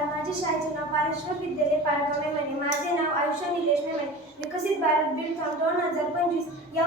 नमस्कार, माझे शाळेचे नाव पारेश्वर विद्यालय पारगाव मेमणे. माझे नाव आयुष्य निलेश मेमणे. विकसित भारत बिल्डथॉन 2025 या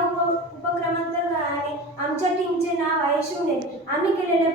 उपक्रमांतर्गत आमच्या टीमचे नाव आहे शिवनेरी. आम्ही केलेल्या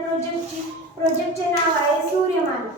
प्रोजेक्टचे नाव आहे सूर्यमान.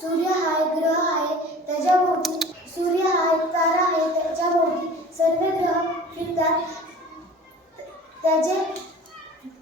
सूर्य हा एक ग्रह आहे, त्याच्याभोवती सूर्य हा एक तारा आहे, त्याच्याभोवती सर्व ग्रह फिरतात.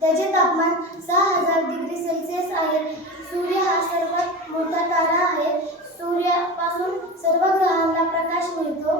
त्याचे तापमान 6000 डिग्री सेल्सिअस आहे. सूर्य हा सर्वात मोठा तारा आहे. सूर्यापासून सर्व ग्रहांना प्रकाश मिळतो.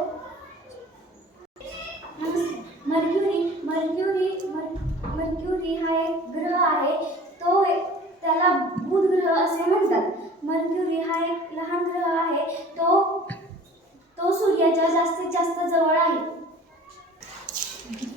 मर्क्युरी हा एक ग्रह आहे. त्याला बुध ग्रह असे म्हणतात. मर्क्युरी हा एक लहान ग्रह आहे. तो सूर्याच्या जास्तीत जास्त जवळ आहे.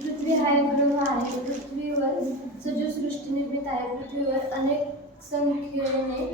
पृथ्वी हा एक ग्रह आहे. पृथ्वीवर सजीवसृष्टी निर्मित आहे. पृथ्वीवर अनेक संख्येने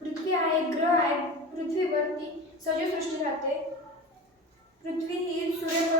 पृथ्वी हा एक ग्रह आहे. पृथ्वीवरती सजीवसृष्टी राहते. पृथ्वी ही सूर्य